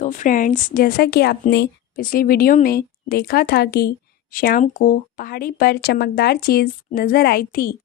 तो फ्रेंड्स, जैसा कि आपने पिछली वीडियो में देखा था कि श्याम को पहाड़ी पर चमकदार चीज़ नज़र आई थी।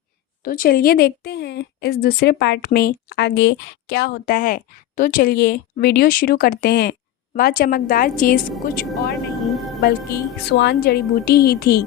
तो चलिए देखते हैं इस दूसरे पार्ट में आगे क्या होता है। तो चलिए वीडियो शुरू करते हैं। वह चमकदार चीज़ कुछ और नहीं बल्कि स्वान जड़ी बूटी ही थी।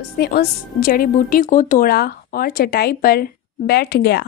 उसने उस जड़ी बूटी को तोड़ा और चटाई पर बैठ गया।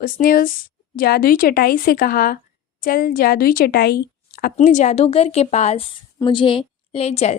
उसने उस जादुई चटाई से कहा, चल जादुई चटाई, अपने जादूगर के पास मुझे ले चल।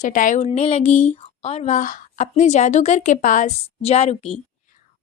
चटाई उड़ने लगी और वह अपने जादूगर के पास जा रुकी।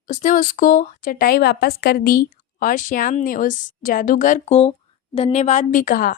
उसने उसको चटाई वापस कर दी और श्याम ने उस जादूगर को धन्यवाद भी कहा।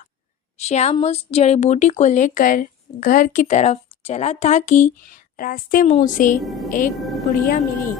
श्याम उस जड़ी बूटी को लेकर घर की तरफ चला था कि रास्ते मुँह से एक बुढ़िया मिली।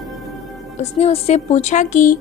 उसने उससे पूछा कि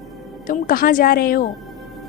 तुम कहाँ जा रहे हो?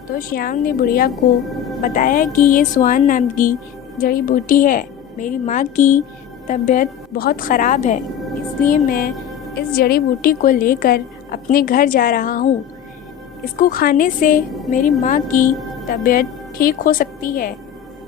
तो श्याम ने बुढ़िया को बताया कि ये स्वान नाम की जड़ी बूटी है। मेरी माँ की तबीयत बहुत ख़राब है, इसलिए मैं इस जड़ी बूटी को लेकर अपने घर जा रहा हूँ। इसको खाने से मेरी माँ की तबीयत ठीक हो सकती है।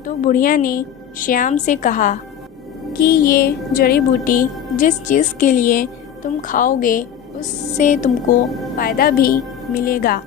तो बुढ़िया ने श्याम से कहा कि ये जड़ी बूटी जिस चीज़ के लिए तुम खाओगे उससे तुमको फ़ायदा भी मिलेगा।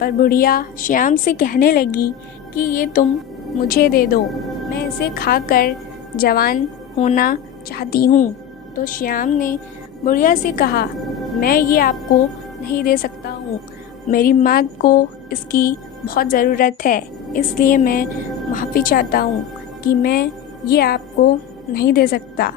पर बुढ़िया श्याम से कहने लगी कि ये तुम मुझे दे दो, मैं इसे खाकर जवान होना चाहती हूँ। तो श्याम ने बुढ़िया से कहा, मैं ये आपको नहीं दे सकता हूँ, मेरी माँ को इसकी बहुत ज़रूरत है, इसलिए मैं माफ़ी चाहता हूँ कि मैं ये आपको नहीं दे सकता।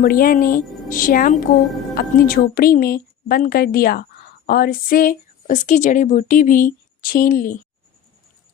बुढ़िया ने श्याम को अपनी झोपड़ी में बंद कर दिया और इससे उसकी जड़ी बूटी भी छीन ली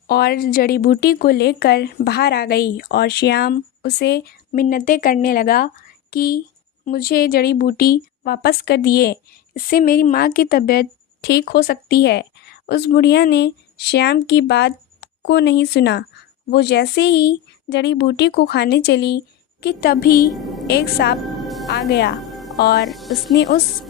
और जड़ी बूटी को लेकर बाहर आ गई। और श्याम उसे मिन्नतें करने लगा कि मुझे जड़ी बूटी वापस कर दिए, इससे मेरी माँ की तबीयत ठीक हो सकती है। उस बुढ़िया ने श्याम की बात को नहीं सुना। वो जैसे ही जड़ी बूटी को खाने चली कि तभी एक सांप आ गया और उसने उस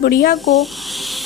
बुढ़िया को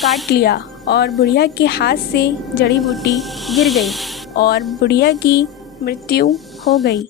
काट लिया और बुढ़िया के हाथ से जड़ी बूटी गिर गई और बुढ़िया की मृत्यु हो गई।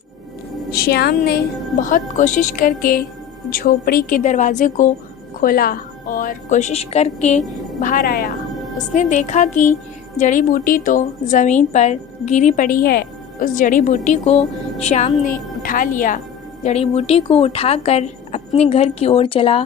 श्याम ने बहुत कोशिश करके झोपड़ी के दरवाजे को खोला और कोशिश करके बाहर आया। उसने देखा कि जड़ी बूटी तो ज़मीन पर गिरी पड़ी है। उस जड़ी बूटी को श्याम ने उठा लिया। जड़ी बूटी को उठाकर अपने घर की ओर चला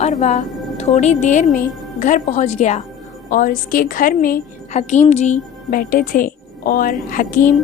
और वह थोड़ी देर में घर पहुंच गया और उसके घर में हकीम जी बैठे थे और हकीम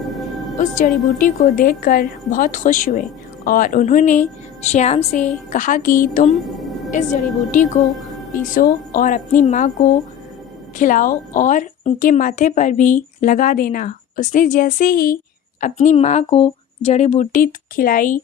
उस जड़ी बूटी को देखकर बहुत खुश हुए और उन्होंने श्याम से कहा कि तुम इस जड़ी बूटी को पीसो और अपनी माँ को खिलाओ और उनके माथे पर भी लगा देना। उसने जैसे ही अपनी माँ को जड़ी बूटी खिलाई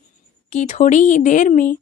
कि थोड़ी ही देर में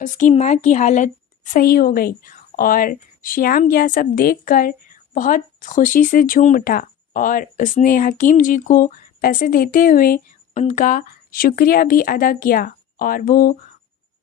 उसकी माँ की हालत सही हो गई और श्याम यह सब देखकर बहुत खुशी से झूम उठा और उसने हकीम जी को पैसे देते हुए उनका शुक्रिया भी अदा किया और वो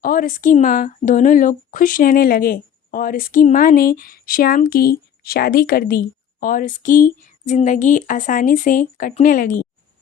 और उसकी माँ दोनों लोग खुश रहने लगे और उसकी माँ ने श्याम की शादी कर दी और उसकी ज़िंदगी आसानी से कटने लगी।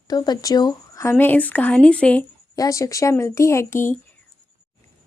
तो बच्चों, हमें इस कहानी से यह शिक्षा मिलती है कि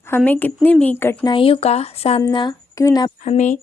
हमें कितनी भी कठिनाइयों का सामना क्यों ना, हमें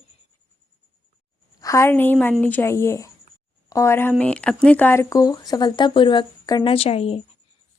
हार नहीं माननी चाहिए और हमें अपने कार्य को सफलतापूर्वक करना चाहिए।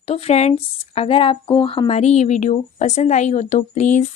तो फ्रेंड्स, अगर आपको हमारी ये वीडियो पसंद आई हो तो प्लीज़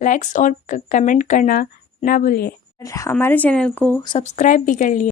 लाइक्स और कमेंट करना ना भूलिए और हमारे चैनल को सब्सक्राइब भी कर लिए।